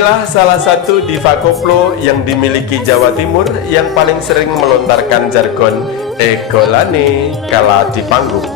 Inilah salah satu diva koplo yang dimiliki Jawa Timur yang paling sering melontarkan jargon "egolane" kala di panggung.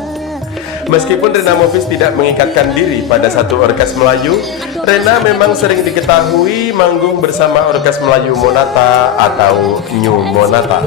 Meskipun Rena Movies tidak mengikatkan diri pada satu orkes Melayu, Rena memang sering diketahui manggung bersama orkes Melayu Monata atau New Monata.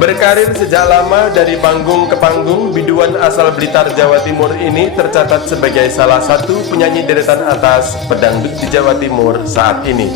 Berkarir sejak lama dari panggung ke panggung, biduan asal Blitar, Jawa Timur ini tercatat sebagai salah satu penyanyi deretan atas pedangdut di Jawa Timur saat ini.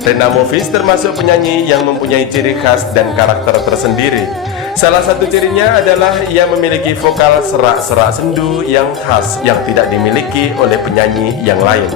Rena Movies termasuk penyanyi yang mempunyai ciri khas dan karakter tersendiri. Salah satu cirinya adalah ia memiliki vokal serak-serak sendu yang khas yang tidak dimiliki oleh penyanyi yang lain.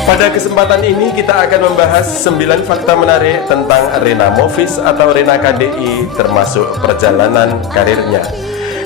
Pada kesempatan ini kita akan membahas 9 fakta menarik tentang Rena Movies atau Rena KDI termasuk perjalanan karirnya.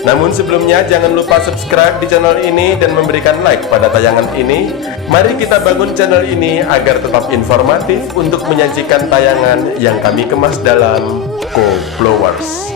Namun sebelumnya jangan lupa subscribe di channel ini dan memberikan like pada tayangan ini. Mari kita bangun channel ini agar tetap informatif untuk menyajikan tayangan yang kami kemas dalam Koplowers.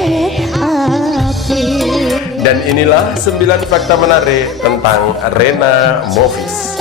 Dan inilah 9 fakta menarik tentang Rena Movies.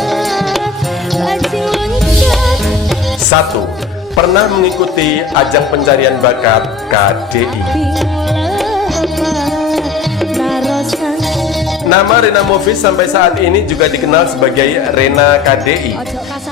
1. Pernah mengikuti ajang pencarian bakat KDI. Nama Rena Movies sampai saat ini juga dikenal sebagai Rena KDI.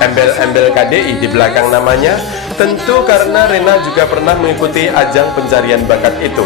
Embel-embel KDI di belakang namanya tentu karena Rena juga pernah mengikuti ajang pencarian bakat itu.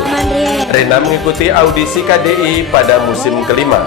Rena mengikuti audisi KDI pada musim kelima.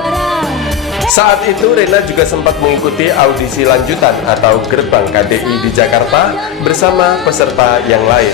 Saat itu Rena juga sempat mengikuti audisi lanjutan atau gerbang KDI di Jakarta bersama peserta yang lain.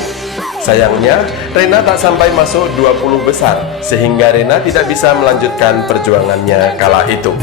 Sayangnya, Rena tak sampai masuk 20 besar, sehingga Rena tidak bisa melanjutkan perjuangannya kala itu.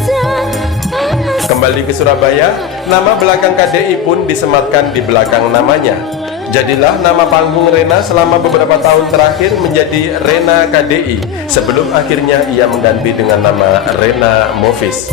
Kembali ke Surabaya, nama belakang KDI pun disematkan di belakang namanya. Jadilah nama panggung Rena selama beberapa tahun terakhir menjadi Rena KDI, sebelum akhirnya ia mengganti dengan nama Rena Movies.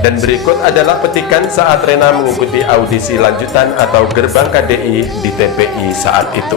Dan berikut adalah petikan saat Rena mengikuti audisi lanjutan atau gerbang KDI di TPI saat itu.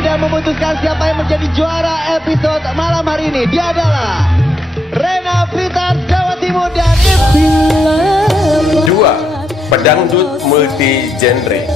Sudah memutuskan siapa yang menjadi juara episode malam hari ini. Dia adalah Rena Blitar Jawa Timur dan 2. Pedangdut multi genre.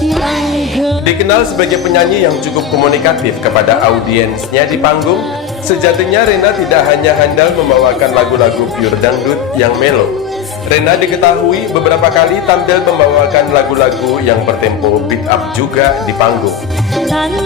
Dikenal sebagai penyanyi yang cukup komunikatif kepada audiensnya di panggung, sejatinya Rena tidak hanya handal membawakan lagu-lagu pure dangdut yang melo. Rena diketahui beberapa kali tampil membawakan lagu-lagu yang bertempo beat up juga di panggung.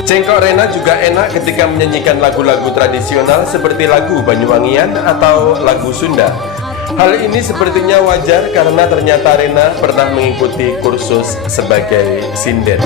Cengkok Rena juga enak ketika menyanyikan lagu-lagu tradisional seperti lagu Banyuwangian atau lagu Sunda. Hal ini sepertinya wajar karena ternyata Rena pernah mengikuti kursus sebagai sinden.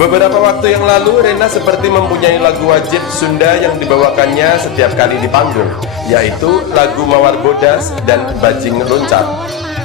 Beberapa waktu yang lalu Rena seperti mempunyai lagu wajib Sunda yang dibawakannya setiap kali di panggung, yaitu lagu Mawar Bodas dan Bajing Loncat.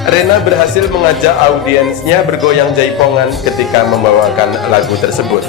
Rena berhasil mengajak audiensnya bergoyang jaipongan ketika membawakan lagu tersebut.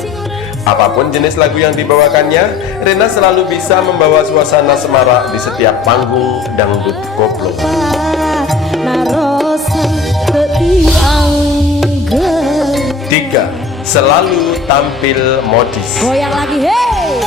Apapun jenis lagu yang dibawakannya, Rena selalu bisa membawa suasana semarak di setiap panggung dangdut koplo. 3. Selalu tampil modis. Goyang lagi, hey!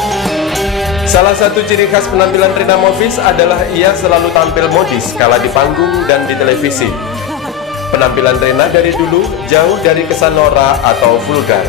Salah satu ciri khas penampilan Rena Movies adalah ia selalu tampil modis kala di panggung dan di televisi. Penampilan Rena dari dulu jauh dari kesan norak atau vulgar.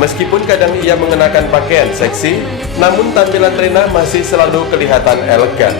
Meskipun kadang ia mengenakan pakaian seksi, namun tampilan Rena masih selalu kelihatan elegan.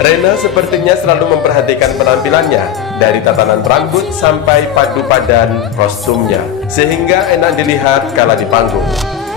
Rena sepertinya selalu memperhatikan penampilannya, dari tatanan rambut sampai padu padan kostumnya, sehingga enak dilihat kala di panggung.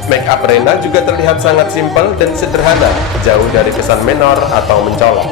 Make up Rena juga terlihat sangat simpel dan sederhana, jauh dari kesan menor atau mencolok.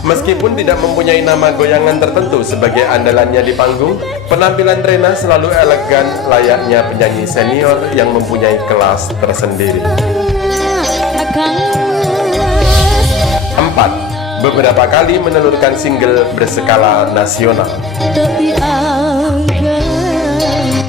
Meskipun tidak mempunyai nama goyangan tertentu sebagai andalannya di panggung, penampilan Rena selalu elegan layaknya penyanyi senior yang mempunyai kelas tersendiri. 4. Beberapa kali menelurkan single berskala nasional.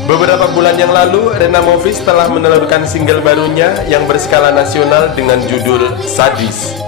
Beberapa bulan yang lalu, Rena Movies telah menelurkan single barunya yang berskala nasional dengan judul Sadis.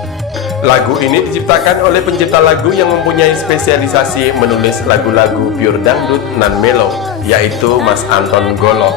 Lagu ini diciptakan oleh pencipta lagu yang mempunyai spesialisasi menulis lagu-lagu pure dangdut nan melo, yaitu Mas Anton Golok.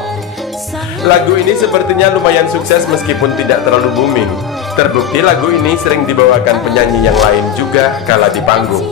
Lagu ini sepertinya lumayan sukses meskipun tidak terlalu booming. Terbukti lagu ini sering dibawakan penyanyi yang lain juga kala di panggung.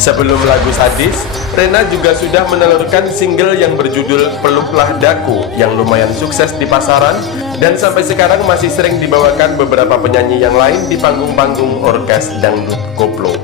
Sebelum lagu Sadis, Rena juga sudah menelurkan single yang berjudul Peluklah Daku yang lumayan sukses di pasaran dan sampai sekarang masih sering dibawakan beberapa penyanyi yang lain di panggung-panggung orkes dangdut koplo.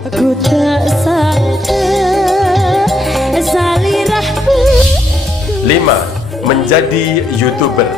5. Menjadi YouTuber.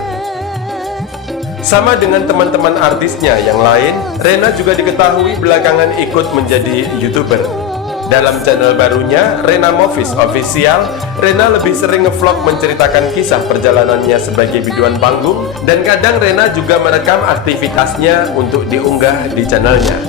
Sama dengan teman-teman artisnya yang lain, Rena juga diketahui belakangan ikut menjadi YouTuber. Dalam channel barunya, Rena Movies Official, Rena lebih sering ngevlog menceritakan kisah perjalanannya sebagai biduan panggung, dan kadang Rena juga merekam aktivitasnya untuk diunggah di channelnya.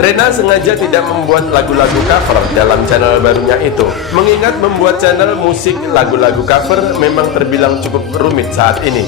Rena sengaja tidak membuat lagu-lagu cover dalam channel barunya itu, mengingat membuat channel musik lagu-lagu cover memang terbilang cukup rumit saat ini.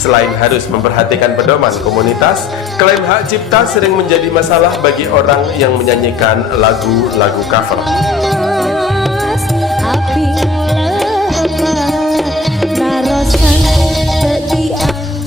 Selain harus memperhatikan pedoman komunitas, klaim hak cipta sering menjadi masalah bagi orang yang menyanyikan lagu-lagu cover.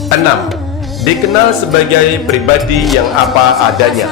6. Dikenal sebagai pribadi yang apa adanya.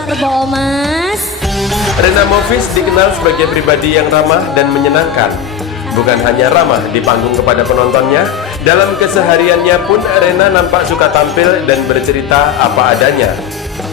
Rena Movies dikenal sebagai pribadi yang ramah dan menyenangkan. Bukan hanya ramah di panggung kepada penontonnya, dalam kesehariannya pun Rena nampak suka tampil dan bercerita apa adanya.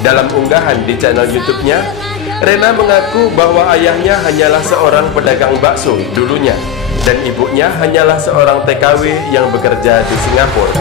Dalam unggahan di channel YouTube-nya, Rena mengaku bahwa ayahnya hanyalah seorang pedagang bakso dulunya, dan ibunya hanyalah seorang TKW yang bekerja di Singapura.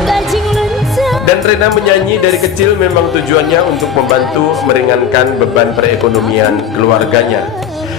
Dan Rena menyanyi dari kecil memang tujuannya untuk membantu meringankan beban perekonomian keluarganya.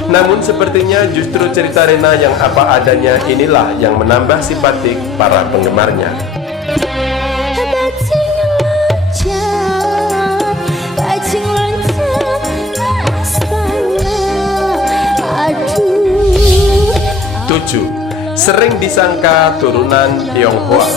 Namun sepertinya justru cerita Rena yang apa adanya inilah yang menambah simpatik para penggemarnya. 7. Sering disangka turunan Tionghoa.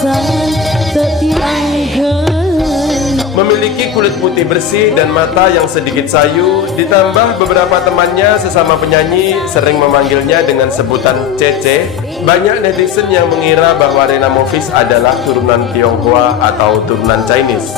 Memiliki kulit putih bersih dan mata yang sedikit sayu, ditambah beberapa temannya sesama penyanyi sering memanggilnya dengan sebutan Cece. Banyak netizen yang mengira bahwa Rena Movies adalah turunan Tionghoa atau turunan Chinese.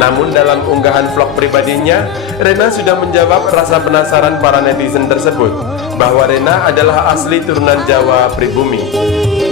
Namun dalam unggahan vlog pribadinya, Rena sudah menjawab rasa penasaran para netizen tersebut bahwa Rena adalah asli turunan Jawa pribumi.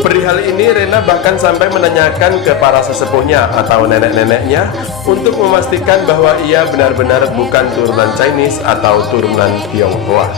Perihal ini Rena bahkan sampai menanyakan ke para sesepuhnya atau nenek-neneknya untuk memastikan bahwa ia benar-benar bukan turunan Chinese atau turunan Tionghoa.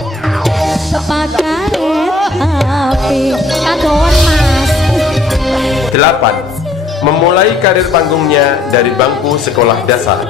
8. Memulai karir panggungnya dari bangku sekolah dasar.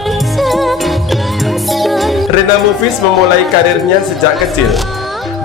Rena Movies memulai karirnya sejak kecil.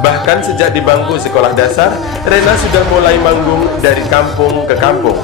Bahkan sejak di bangku sekolah dasar, Rena sudah mulai manggung dari kampung ke kampung.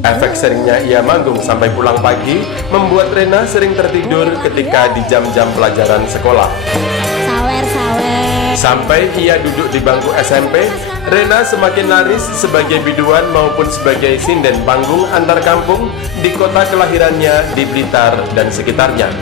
Efek seringnya ia manggung sampai pulang pagi membuat Rena sering tertidur ketika di jam-jam pelajaran sekolah. Sampai ia duduk di bangku SMP, Rena semakin laris sebagai biduan maupun sebagai sinden panggung antar kampung di kota kelahirannya di Blitar dan sekitarnya.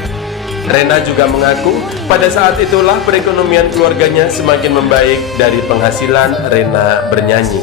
Rena juga mengaku pada saat itulah perekonomian keluarganya semakin membaik dari penghasilan Rena bernyanyi.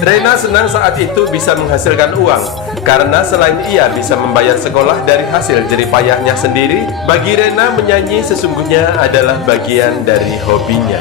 Rena senang saat itu bisa menghasilkan uang, karena selain ia bisa membayar sekolah dari hasil jerih payahnya sendiri, bagi Rena menyanyi sesungguhnya adalah bagian dari hobinya.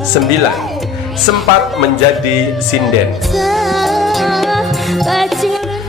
9. Sempat menjadi sinden.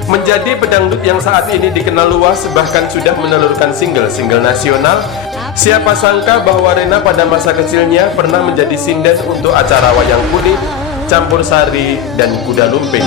Menjadi pedangdut yang saat ini dikenal luas, bahkan sudah menelurkan single-single nasional. Siapa sangka bahwa Rena pada masa kecilnya pernah menjadi sinden untuk acara wayang kulit, campur sari, dan kuda lumping.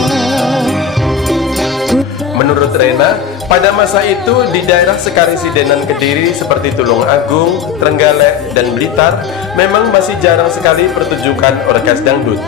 Menurut Rena, pada masa itu di daerah sekarisidenan Kediri seperti Tulung Agung, Trenggalek, dan Blitar memang masih jarang sekali pertunjukan orkes dangdut.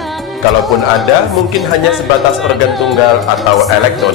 Kalaupun ada, mungkin hanya sebatas organ tunggal atau elektron.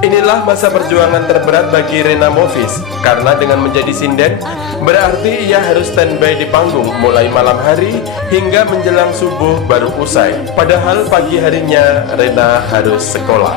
Inilah masa perjuangan terberat bagi Rena Movies, karena dengan menjadi sinden, berarti ia harus standby di panggung mulai malam hari hingga menjelang subuh baru usai. Padahal pagi harinya Rena harus sekolah.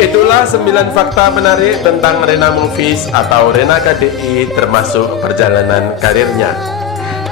Itulah 9 fakta menarik tentang Rena Movies atau Rena KDI termasuk perjalanan karirnya.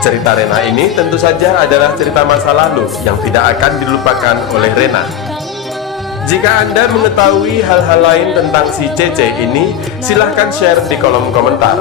Cerita Rena ini tentu saja adalah cerita masa lalu yang tidak akan dilupakan oleh Rena. Jika Anda mengetahui hal-hal lain tentang si Cece ini, silahkan share di kolom komentar.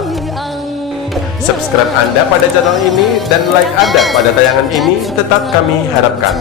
Subscribe Anda pada channel ini dan like Anda pada tayangan ini tetap kami harapkan.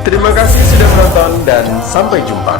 Terima kasih sudah menonton dan sampai jumpa.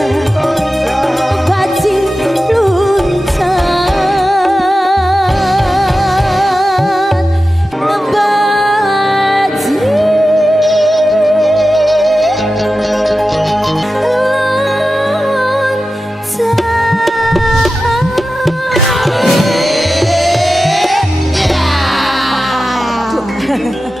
Ha ha ha.